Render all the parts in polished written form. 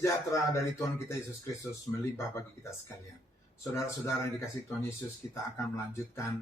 sejahtera dari Tuhan kita Yesus Kristus melimpah bagi kita sekalian. Saudara-saudara yang dikasihi Tuhan Yesus, kita akan melanjutkan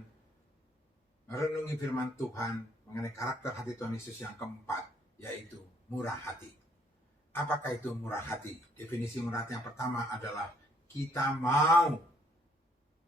merenungi firman Tuhan mengenai karakter hati Tuhan Yesus yang keempat, yaitu murah hati. Apakah itu murah hati? Definisi murah hati yang pertama adalah kita mau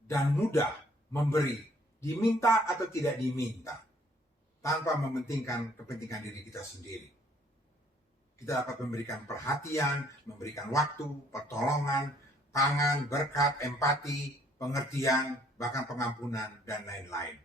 dan mudah memberi, diminta atau tidak diminta, tanpa mementingkan kepentingan diri kita sendiri. Kita dapat memberikan perhatian, memberikan waktu, pertolongan, tangan, berkat, empati, pengertian, bahkan pengampunan, dan lain-lain.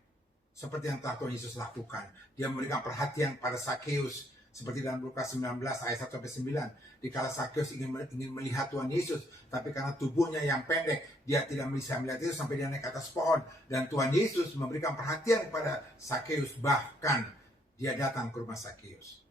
Seperti yang telah Tuhan Yesus lakukan. Dia memberikan perhatian pada Sakeus, seperti dalam Lukas 19 ayat 1-9. Dikala Sakeus ingin melihat Tuhan Yesus, tapi karena tubuhnya yang pendek, dia tidak bisa melihat Yesus sampai dia naik ke atas pohon. Dan Tuhan Yesus memberikan perhatian kepada Sakeus, bahkan dia datang ke rumah Sakeus.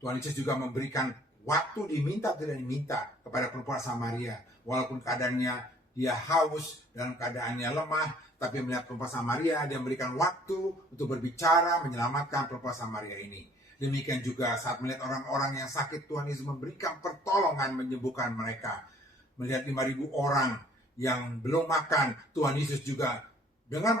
Tuhan Yesus juga memberikan waktu diminta tidak diminta kepada perempuan Samaria. Walaupun keadaannya dia haus, dalam keadaannya lemah, tapi melihat perempuan Samaria, dia memberikan waktu untuk berbicara, menyelamatkan perempuan Samaria ini. Demikian juga saat melihat orang-orang yang sakit, Tuhan Yesus memberikan pertolongan menyembuhkan mereka. Melihat 5.000 orang yang belum makan, Tuhan Yesus juga dengan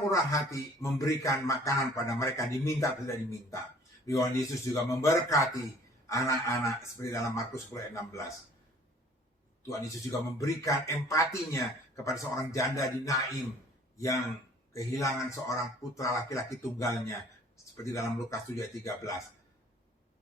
murah hati memberikan makanan pada mereka, diminta tidak diminta. Tuhan Yesus juga memberkati anak-anak seperti dalam Markus 10 ayat 16. Tuhan Yesus juga memberikan empatinya kepada seorang janda di Naim yang kehilangan seorang putra laki-laki tunggalnya, seperti dalam Lukas 7 ayat 13.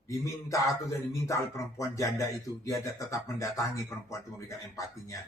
Diminta atau tidak diminta oleh perempuan janda itu, dia tetap mendatangi perempuan itu, memberikan empatinya.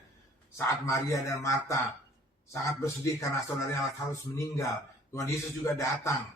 Saat Maria dan Marta sangat bersedih karena saudaranya Lazarus meninggal, Tuhan Yesus juga datang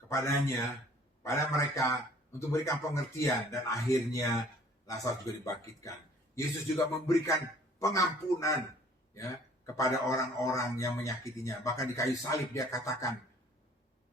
kepadanya, pada mereka, untuk memberikan pengertian, dan akhirnya Lazarus juga dibangkitkan. Yesus juga memberikan pengampunan ya kepada orang-orang yang menyakitinya. Bahkan di kayu salib dia katakan,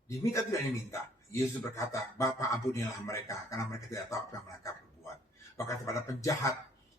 diminta tidak diminta. Yesus berkata, Bapa ampunilah mereka, karena mereka tidak tahu apa yang mereka berbuat. Bahkan kepada penjahat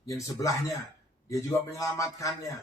yang di sebelahnya, dia juga menyelamatkannya.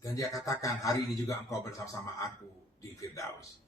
Dan dia katakan, hari ini juga engkau bersama-sama aku di Firdaus.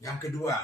Yang kedua,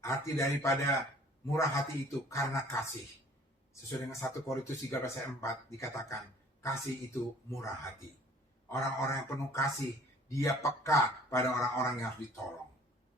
arti daripada murah hati itu karena kasih. Sesuai dengan 1 Korintus 13 ayat 4 dikatakan, kasih itu murah hati. Orang-orang yang penuh kasih, dia peka pada orang-orang yang harus ditolong.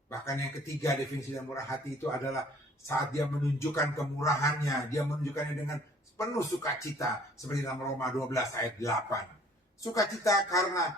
Bahkan yang ketiga definisi dari murah hati itu adalah saat dia menunjukkan kemurahannya, dia menunjukkannya dengan penuh sukacita, seperti dalam Roma 12 ayat 8. Sukacita karena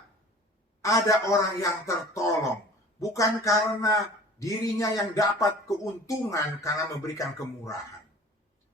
ada orang yang tertolong, bukan karena dirinya yang dapat keuntungan karena memberikan kemurahan.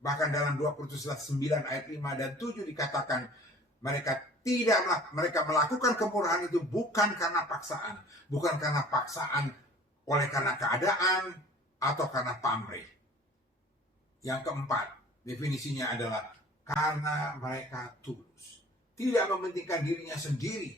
Bahkan dalam 2 Korintus 9 ayat 5 dan 7 dikatakan, mereka melakukan kemurahan itu bukan karena paksaan, bukan karena paksaan oleh karena keadaan atau karena pamrih. Yang keempat, definisinya adalah karena mereka tulus, tidak mementingkan dirinya sendiri.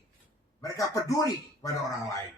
Mereka peduli pada orang lain.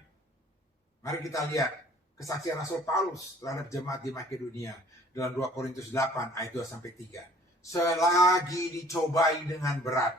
Mari kita lihat kesaksian Rasul Paulus terhadap jemaat di Makedonia dalam 2 Korintus 8 ayat 2-3. Selagi dicobai dengan berat.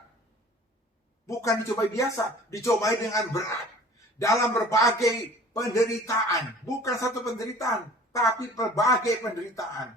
Bukan dicobai biasa, dicobai dengan berat. Dalam berbagai penderitaan. Bukan satu penderitaan, tapi berbagai penderitaan.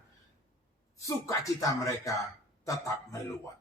Sukacita mereka tetap meluap.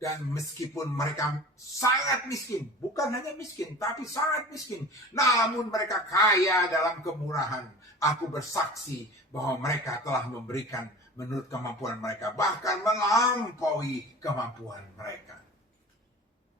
Dan meskipun mereka sangat miskin, bukan hanya miskin, tapi sangat miskin, namun mereka kaya dalam kemurahan. Aku bersaksi bahwa mereka telah memberikan menurut kemampuan mereka, bahkan melampaui kemampuan mereka.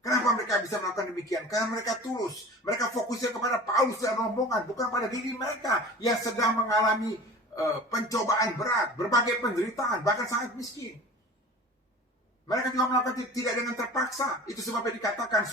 Kenapa mereka bisa melakukan demikian? Karena mereka tulus. Mereka fokusnya kepada Paulus dan rombongan, bukan pada diri mereka yang sedang mengalami pencobaan berat, berbagai penderitaan, bahkan sangat miskin. Mereka juga melakukan tidak dengan terpaksa. Itu sebabnya dikatakan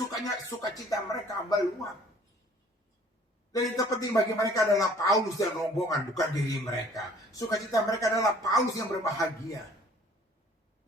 sukacita mereka meluap. Dan yang terpenting bagi mereka adalah Paulus dan rombongan, bukan diri mereka. Sukacita mereka adalah Paulus yang berbahagia.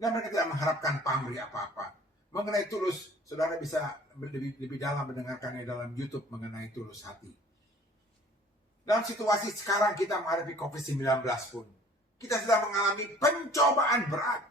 Dan mereka tidak mengharapkan pamrih apa-apa. Mengenai tulus, saudara bisa lebih dalam mendengarkannya dalam YouTube mengenai tulus hati. Dalam situasi sekarang kita menghadapi COVID-19 pun, kita sedang mengalami pencobaan berat.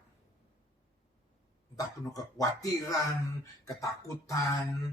Entah penuh kekhawatiran, ketakutan,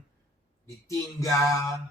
ditinggal.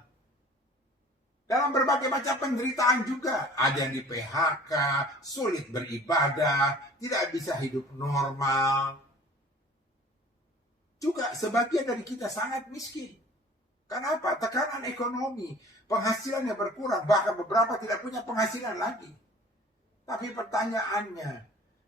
Dalam berbagai macam penderitaan juga. Ada yang di PHK, sulit beribadah, tidak bisa hidup normal. juga sebagian dari kita sangat miskin. Kenapa? Tekanan ekonomi, penghasilannya berkurang, bahkan beberapa tidak punya penghasilan lagi. Tapi pertanyaannya,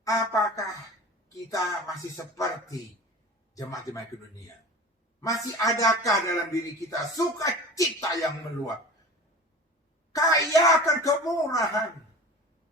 apakah kita masih seperti jemaat-jemaat dunia? Masih adakah dalam diri kita sukacita yang meluap? Kaya akan kemurahan.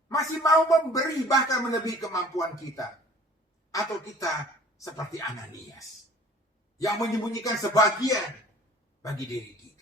Masih mau memberi bahkan melebihi kemampuan kita. Atau kita seperti Ananias yang menyembunyikan sebagian bagi diri kita.